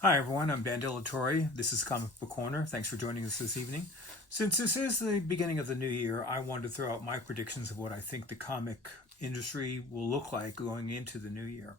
Hi everyone, I'm Dan Dilatori. This is Comic Book Corner. Thanks for joining us this evening. Since this is the beginning of the new year, I wanted to throw out my predictions of what I think the comic industry will look like going into the new year.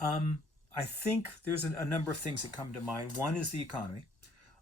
I think there's a number of things that come to mind. One is the economy.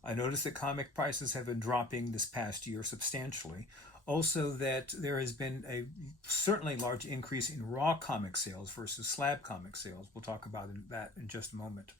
I noticed that comic prices have been dropping this past year substantially. Also, that there has been a certainly large increase in raw comic sales versus slab comic sales. We'll talk about that in just a moment.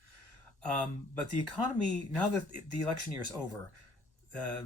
But the economy, now that the election year is over, uh,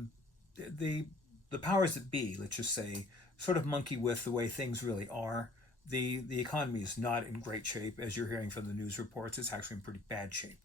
the the powers that be, let's just say, sort of monkey with the way things really are. The economy is not in great shape, as you're hearing from the news reports. It's actually in pretty bad shape,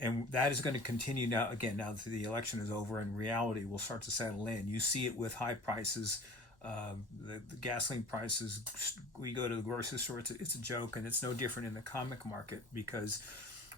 and that is going to continue now. Again, now that the election is over and reality will start to settle in, you see it with high prices. The gasoline prices. We go to the grocery store. It's a joke, and it's no different in the comic market because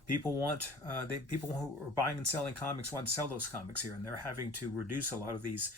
people who are buying and selling comics want to sell those comics here, and they're having to reduce a lot of these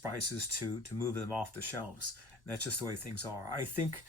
prices to move them off the shelves. And that's just the way things are. I think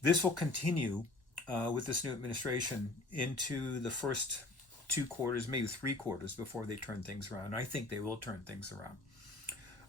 this will continue with this new administration into the first 2 quarters, maybe 3 quarters before they turn things around. I think they will turn things around.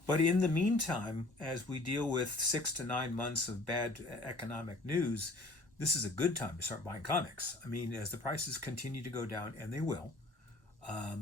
But in the meantime, as we deal with 6 to 9 months of bad economic news, this is a good time to start buying comics. I mean, as the prices continue to go down, and they will,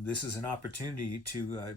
this is an opportunity to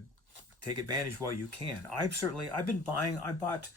take advantage while you can. I've been buying. I bought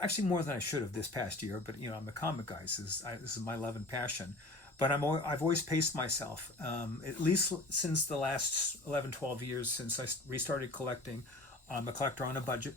actually more than I should have this past year, but I'm a comic guy. This is my love and passion. But I've always paced myself, at least since the last 11, 12 years since I restarted collecting. I'm a collector on a budget,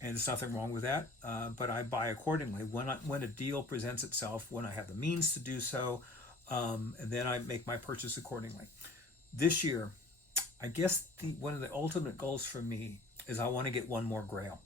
and there's nothing wrong with that. But I buy accordingly when a deal presents itself, when I have the means to do so, and then I make my purchase accordingly. This year, I guess one of the ultimate goals for me is I want to get one more Grail.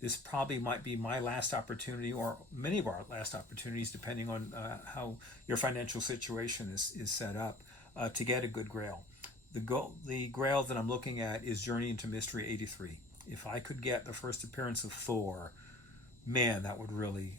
This probably might be my last opportunity, or many of our last opportunities, depending on how your financial situation is set up, to get a good Grail. The Grail that I'm looking at is Journey into Mystery 83. If I could get the first appearance of Thor, man, that would really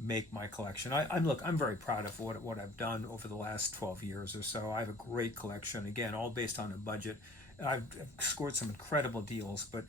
make my collection. I'm very proud of what I've done over the last 12 years or so. I have a great collection, again, all based on a budget. I've scored some incredible deals, but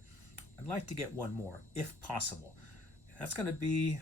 I'd like to get one more if possible. That's going to be,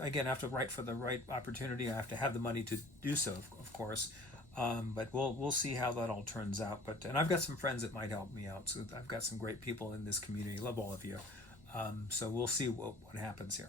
again, I have to write for the right opportunity. I have to have the money to do so, of course. But we'll see how that all turns out. And I've got some friends that might help me out. So I've got some great people in this community. Love all of you. So we'll see what happens here.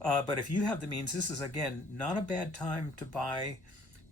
But if you have the means, this is again not a bad time to buy.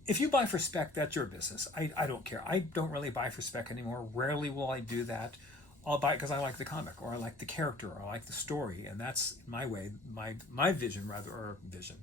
If you buy for spec, that's your business. I don't care. I don't really buy for spec anymore. Rarely will I do that. I'll buy it because I like the comic, or I like the character, or I like the story, and that's my way, my vision rather, or vision.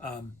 Um,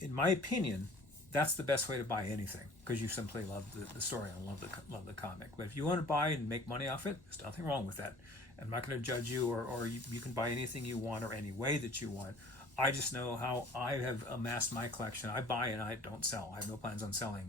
in my opinion, that's the best way to buy anything because you simply love the story and love the comic. But if you want to buy and make money off it, there's nothing wrong with that. I'm not going to judge you, or you can buy anything you want or any way that you want. I just know how I have amassed my collection. I buy and I don't sell. I have no plans on selling,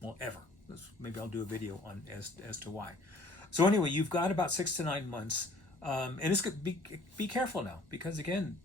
well, ever. Maybe I'll do a video on as to why. So anyway, you've got about 6 to 9 months, and it's good. Be careful now because again,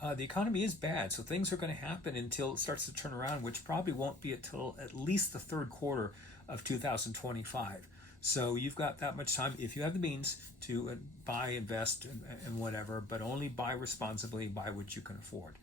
the economy is bad, so things are going to happen until it starts to turn around, which probably won't be until at least the third quarter of 2025. So you've got that much time if you have the means to buy, invest, and whatever, but only buy responsibly, buy what you can afford.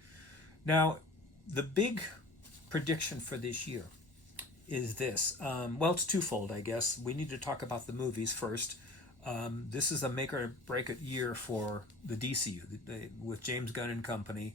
Now, the big prediction for this year is this. Well, it's twofold, I guess. We need to talk about the movies first. This is a make or break it year for the DCU with James Gunn and company.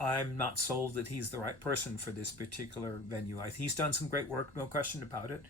I'm not sold that he's the right person for this particular venue. He's done some great work, no question about it,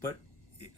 but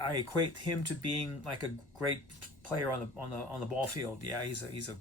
I equate him to being like a great player on the ball field. Yeah, he's a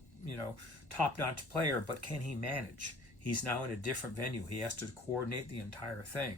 top notch player, but can he manage? He's now in a different venue. He has to coordinate the entire thing.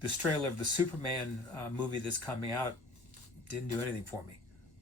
This trailer of the Superman movie that's coming out didn't do anything for me.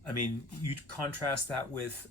I mean, you contrast that with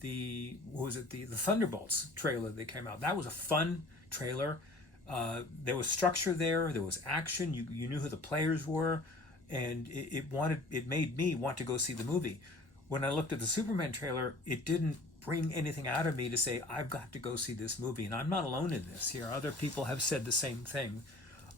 the Thunderbolts trailer that came out. That was a fun trailer. There was structure there. There was action. You knew who the players were, and it made me want to go see the movie. When I looked at the Superman trailer, it didn't bring anything out of me to say I've got to go see this movie. And I'm not alone in this. Here, other people have said the same thing.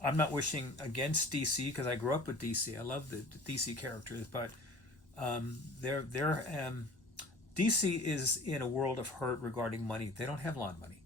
I'm not wishing against DC because I grew up with DC. I love the DC characters, but they're DC is in a world of hurt regarding money. They don't have a lot of money,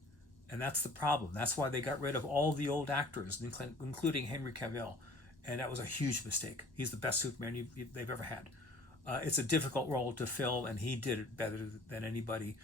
and that's the problem. That's why they got rid of all the old actors, including Henry Cavill, and that was a huge mistake. He's the best Superman they've ever had. It's a difficult role to fill, and he did it better than anybody.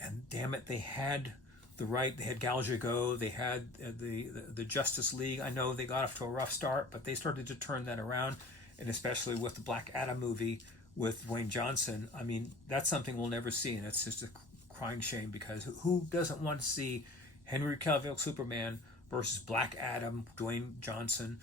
And damn it, they had the right. They had Gal Gadot. They had the Justice League. I know they got off to a rough start, but they started to turn that around, and especially with the Black Adam movie with Dwayne Johnson. I mean, that's something we'll never see, and it's just a crying shame because who doesn't want to see Henry Cavill Superman versus Black Adam, Dwayne Johnson?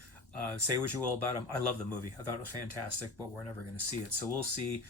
Say what you will about him. I love the movie. I thought it was fantastic, but we're never going to see it. So we'll see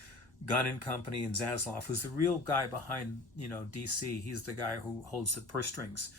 Gunn and Company and Zaslav, who's the real guy behind DC. He's the guy who holds the purse strings.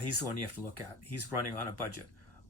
He's the one you have to look at. He's running on a budget.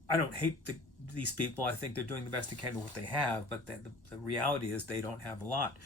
I don't hate these people. I think they're doing the best they can with what they have, but the reality is they don't have a lot.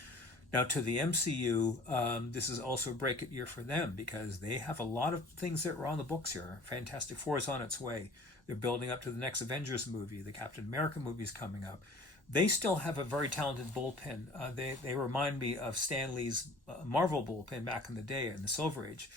Now, to the MCU, this is also a break-it year for them because they have a lot of things that are on the books here. Fantastic Four is on its way. They're building up to the next Avengers movie. The Captain America movie is coming up. They still have a very talented bullpen. They remind me of Stan Lee's Marvel bullpen back in the day in the Silver Age.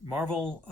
Marvel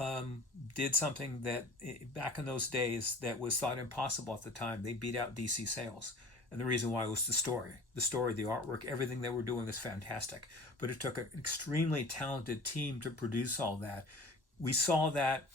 did something that back in those days that was thought impossible at the time. They beat out DC sales. And the reason why was the story, the artwork, everything they were doing was fantastic. But it took an extremely talented team to produce all that. We saw that,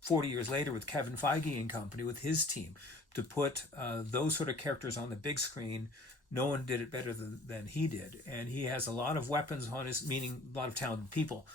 40 years later with Kevin Feige and company, with his team, to put those sort of characters on the big screen. No one did it better than he did. And he has a lot of weapons on his, meaning a lot of talented people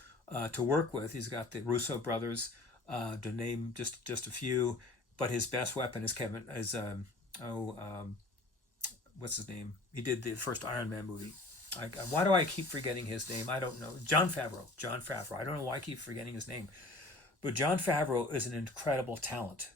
to work with. He's got the Russo brothers, to name just a few. But his best weapon is what's his name? He did the first Iron Man movie. Why do I keep forgetting his name? I don't know. Jon Favreau. I don't know why I keep forgetting his name. But Jon Favreau is an incredible talent.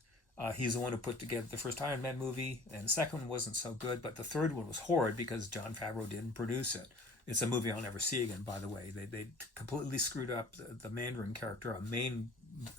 He's the one who put together the first Iron Man movie, and the second one wasn't so good, but the third one was horrid because Jon Favreau didn't produce it. It's a movie I'll never see again, by the way. They completely screwed up the Mandarin character, a main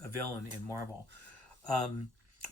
villain in Marvel.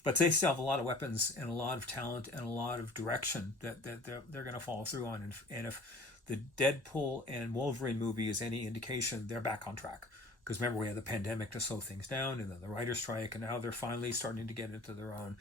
But they still have a lot of weapons and a lot of talent and a lot of direction that they're going to follow through on. And if the Deadpool and Wolverine movie is any indication, they're back on track. Because remember, we had the pandemic to slow things down, and then the writer's strike, and now they're finally starting to get into their own.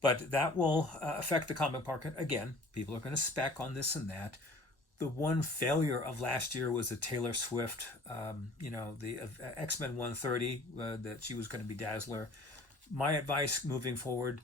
But that will affect the comic market. Again, people are going to spec on this and that. The one failure of last year was the Taylor Swift, the X-Men 130, that she was going to be Dazzler. My advice moving forward,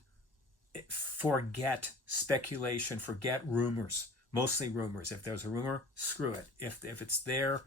forget speculation, forget rumors, mostly rumors. If there's a rumor, screw it. If it's there,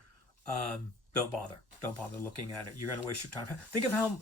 don't bother. Don't bother looking at it. You're going to waste your time. Think of how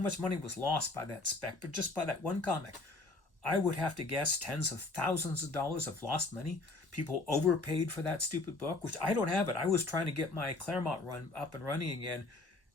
much money was lost by that spec, but just by that one comic. I would have to guess tens of thousands of dollars of lost money. People overpaid for that stupid book, which I don't have it. I was trying to get my Claremont run up and running again,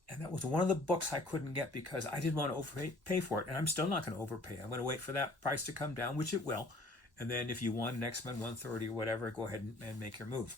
and that was one of the books I couldn't get because I didn't want to overpay for it, and I'm still not going to overpay. I'm going to wait for that price to come down, which it will, and then if you want an X-Men 130 or whatever, go ahead and make your move.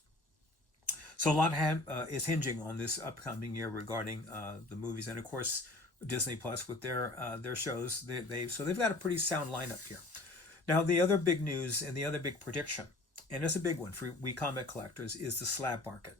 So a lot is hinging on this upcoming year regarding the movies, and of course Disney Plus with their shows. They've got a pretty sound lineup here. Now the other big news and the other big prediction, and it's a big one for we comic collectors, is the slab market.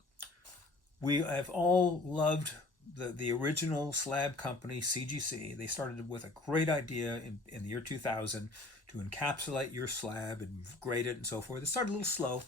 We have all loved the original slab company, CGC. They started with a great idea in the year 2000 to encapsulate your slab and grade it and so forth. It started a little slow,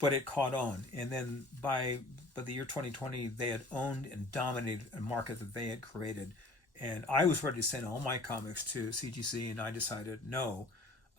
but it caught on. And then by the year 2020, they had owned and dominated a market that they had created. And I was ready to send all my comics to CGC, and I decided no.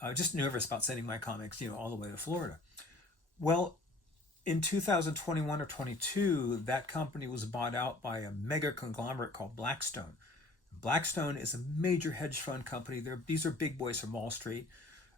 I was just nervous about sending my comics, all the way to Florida. Well, in 2021 or 22, that company was bought out by a mega conglomerate called Blackstone. Blackstone is a major hedge fund company. These are big boys from Wall Street.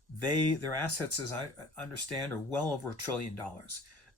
Their assets, as I understand, are well over $1 trillion.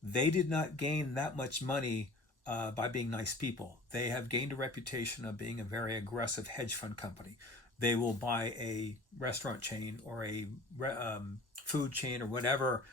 They did not gain that much money by being nice people. They have gained a reputation of being a very aggressive hedge fund company. They will buy a restaurant chain or a food chain or whatever,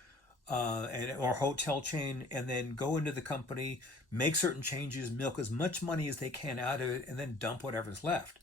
or hotel chain, and then go into the company, make certain changes, milk as much money as they can out of it, and then dump whatever's left.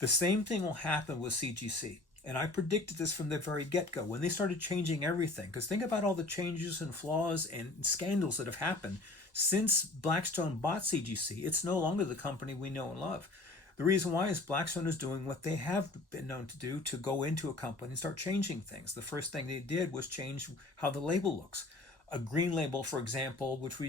The same thing will happen with CGC. And I predicted this from the very get-go when they started changing everything. Because think about all the changes and flaws and scandals that have happened since Blackstone bought CGC. It's no longer the company we know and love. The reason why is Blackstone is doing what they have been known to do, to go into a company and start changing things. The first thing they did was change how the label looks. A green label, for example, which we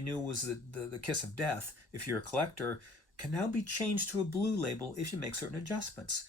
knew was the kiss of death if you're a collector, can now be changed to a blue label if you make certain adjustments.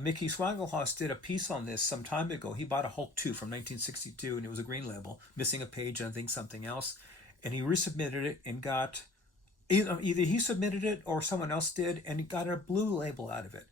Mickey Swagelhouse did a piece on this some time ago. He bought a Hulk 2 from 1962, and it was a green label, missing a page and I think something else. And he resubmitted it and got, either he submitted it or someone else did, and he got a blue label out of it.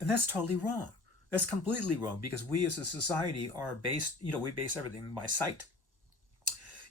And that's totally wrong. That's completely wrong, because we as a society are based, we base everything by sight.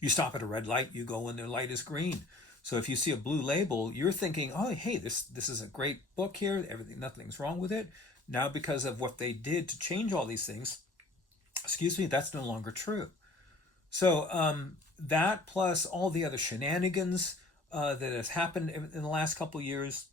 You stop at a red light, you go when the light is green. So if you see a blue label, you're thinking, oh, hey, this is a great book here. Nothing's wrong with it. Now, because of what they did to change all these things, that's no longer true. So that plus all the other shenanigans that has happened in the last couple of years,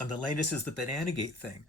and the latest is the Bananagate thing.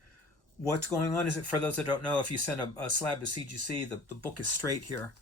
What's going on is that, for those that don't know, if you send a slab to CGC, the book is straight here.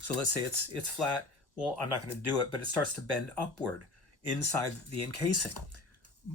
So let's say it's flat. Well, I'm not going to do it, but it starts to bend upward inside the encasing.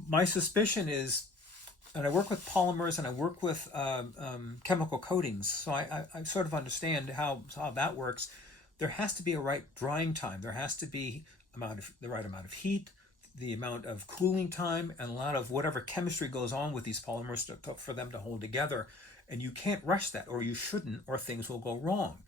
My suspicion is, and I work with polymers and I work with chemical coatings, so I sort of understand how that works. There has to be a right drying time. There has to be the right amount of heat, the amount of cooling time, and a lot of whatever chemistry goes on with these polymers for them to hold together. And you can't rush that, or you shouldn't, or things will go wrong.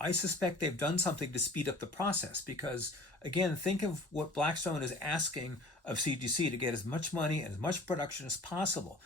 I suspect they've done something to speed up the process because, again, think of what Blackstone is asking of CGC to get as much money and as much production as possible.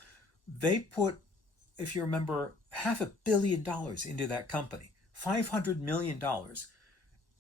They put, if you remember, $500 million into that company, $500 million.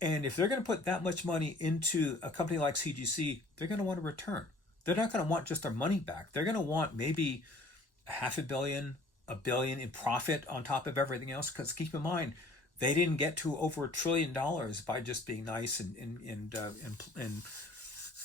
And if they're going to put that much money into a company like CGC, they're going to want a return. They're not going to want just their money back. They're going to want maybe $500 million, $1 billion in profit on top of everything else. Because keep in mind, they didn't get to over $1 trillion by just being nice and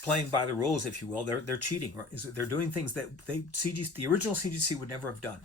playing by the rules, if you will. They're cheating. Right? They're doing things that the original CGC would never have done.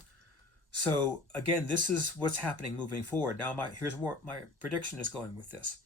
So again, this is what's happening moving forward. Now, here's where my prediction is going with this.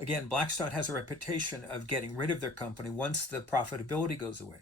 Again, Blackstone has a reputation of getting rid of their company once the profitability goes away.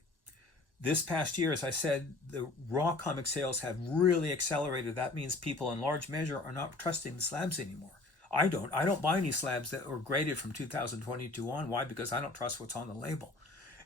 This past year, as I said, the raw comic sales have really accelerated. That means people in large measure are not trusting the slabs anymore. I don't buy any slabs that were graded from 2022 on. Why? Because I don't trust what's on the label.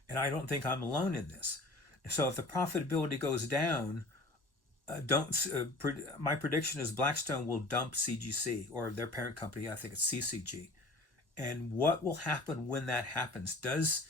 And I don't think I'm alone in this. So if the profitability goes down, my prediction is Blackstone will dump CGC, or their parent company, I think it's CCG. And what will happen when that happens? Does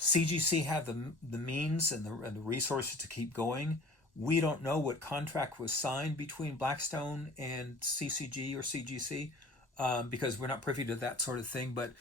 CGC have the means and the resources to keep going? We don't know what contract was signed between Blackstone and CCG or CGC because we're not privy to that sort of thing. But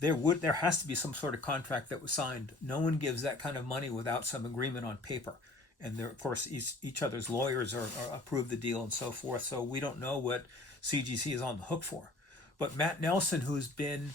there has to be some sort of contract that was signed. No one gives that kind of money without some agreement on paper. And there, of course, each other's lawyers are approve the deal and so forth. So we don't know what CGC is on the hook for. But Matt Nelson, who's been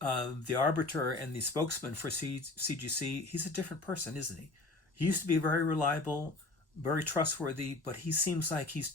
the arbiter and the spokesman for CGC, he's a different person, isn't he? He used to be very reliable, very trustworthy, but he seems like he's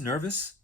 nervous.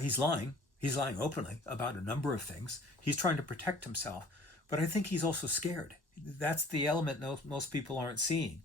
He's lying. He's lying openly about a number of things. He's trying to protect himself, but I think he's also scared. That's the element most people aren't seeing.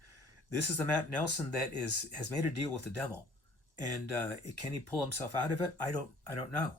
This is the Matt Nelson that has made a deal with the devil, and can he pull himself out of it? I don't know.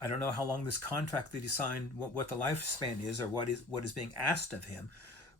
I don't know how long this contract that he signed, what the lifespan is, or what is being asked of him.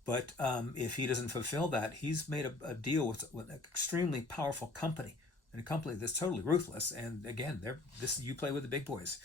But if he doesn't fulfill that, he's made a deal with an extremely powerful company, and a company that's totally ruthless. And again, you play with the big boys,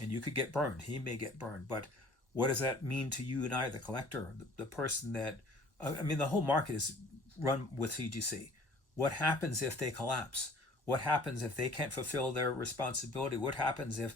and you could get burned. He may get burned. But what does that mean to you and I, the collector, the person that? The whole market is run with CGC. What happens if they collapse? What happens if they can't fulfill their responsibility? What happens if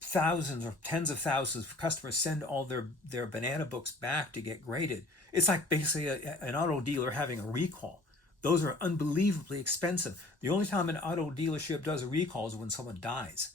thousands or tens of thousands of customers send all their banana books back to get graded? It's like basically an auto dealer having a recall. Those are unbelievably expensive. The only time an auto dealership does a recall is when someone dies.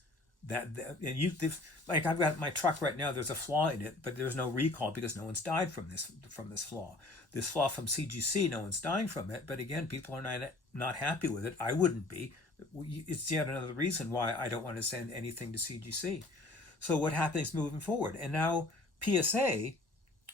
Like I've got my truck right now, there's a flaw in it, but there's no recall because no one's died from this flaw. This flaw from CGC, no one's dying from it, but again, people are not happy with it. I wouldn't be. It's yet another reason why I don't want to send anything to CGC. So what happens moving forward? And now PSA,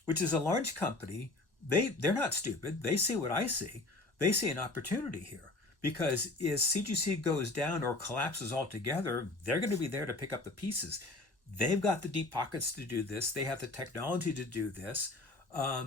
which is a large company, they're not stupid. They see what I see. They see an opportunity here because as CGC goes down or collapses altogether, they're going to be there to pick up the pieces. They've got the deep pockets to do this. They have the technology to do this.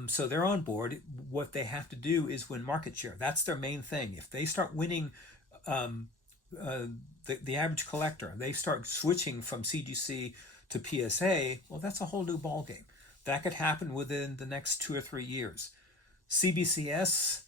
So they're on board. What they have to do is win market share. That's their main thing. If they start winning um, the average collector, they start switching from CGC to PSA, well, that's a whole new ballgame. That could happen within the next 2 or 3 years. CBCS,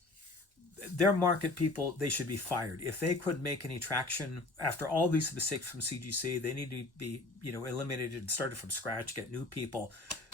their market people, they should be fired. If they could make any traction after all these mistakes from CGC, they need to be, eliminated and started from scratch, get new people.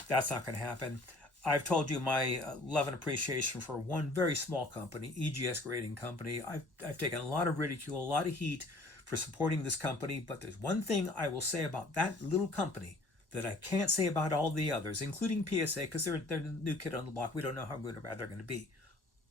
That's not going to happen. I've told you my love and appreciation for one very small company, EGS Grading Company. I've taken a lot of ridicule, a lot of heat for supporting this company, but there's one thing I will say about that little company that I can't say about all the others, including PSA, because they're the new kid on the block. We don't know how good or bad they're going to be.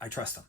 I trust them.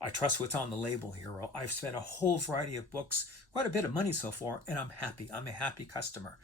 I trust what's on the label here. I've spent a whole variety of books, quite a bit of money so far, and I'm happy. I'm a happy customer.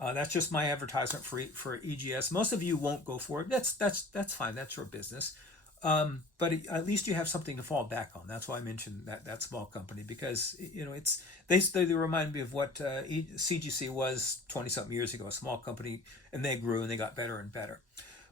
That's just my advertisement for EGS. Most of you won't go for it. That's fine. That's your business. But at least you have something to fall back on. That's why I mentioned that small company, because it's they remind me of what CGC was 20-something years ago, a small company, and they grew and they got better and better.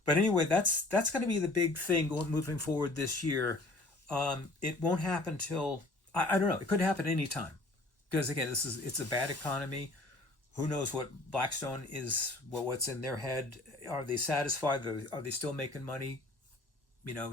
But anyway, that's going to be the big thing moving forward this year. It won't happen till I don't know. It could happen anytime, because again, it's a bad economy. Who knows what Blackstone is? What's in their head? Are they satisfied? Are they still making money?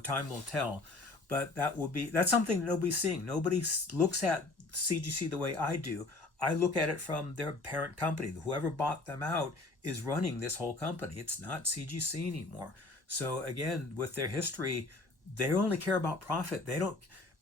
Time will tell. But that's something that nobody's seeing. Nobody looks at CGC the way I do. I look at it from their parent company. Whoever bought them out is running this whole company. It's not CGC anymore. So again, with their history, they only care about profit.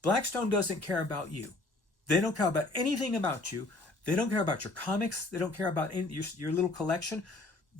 Blackstone doesn't care about you. They don't care about anything about you. They don't care about your comics. They don't care about your little collection.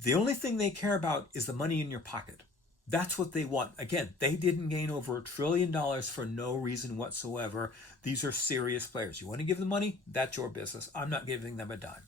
The only thing they care about is the money in your pocket. That's what they want. Again, they didn't gain over $1 trillion for no reason whatsoever. These are serious players. You want to give them money? That's your business. I'm not giving them a dime.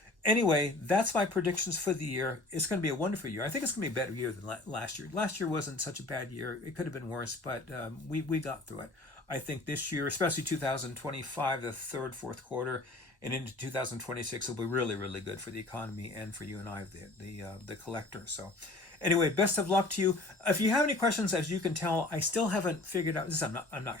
Anyway, that's my predictions for the year. It's going to be a wonderful year. I think it's going to be a better year than last year. Last year wasn't such a bad year. It could have been worse, but we got through it. I think this year, especially 2025, the third, fourth quarter, and into 2026 will be really, really good for the economy and for you and I, the collector. So anyway, best of luck to you. If you have any questions, as you can tell, I still haven't figured out this. I'm not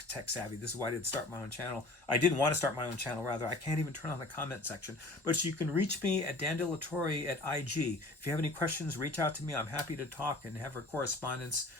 tech savvy. This is why I didn't start my own channel. I didn't want to start my own channel, rather. I can't even turn on the comment section. But you can reach me at Dan De La Torre at IG. If you have any questions, reach out to me. I'm happy to talk and have a correspondence.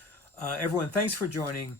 Everyone, thanks for joining.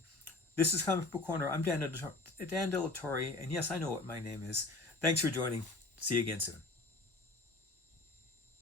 This is Comic Book Corner. I'm Dan De La Torre, and yes, I know what my name is. Thanks for joining. See you again soon.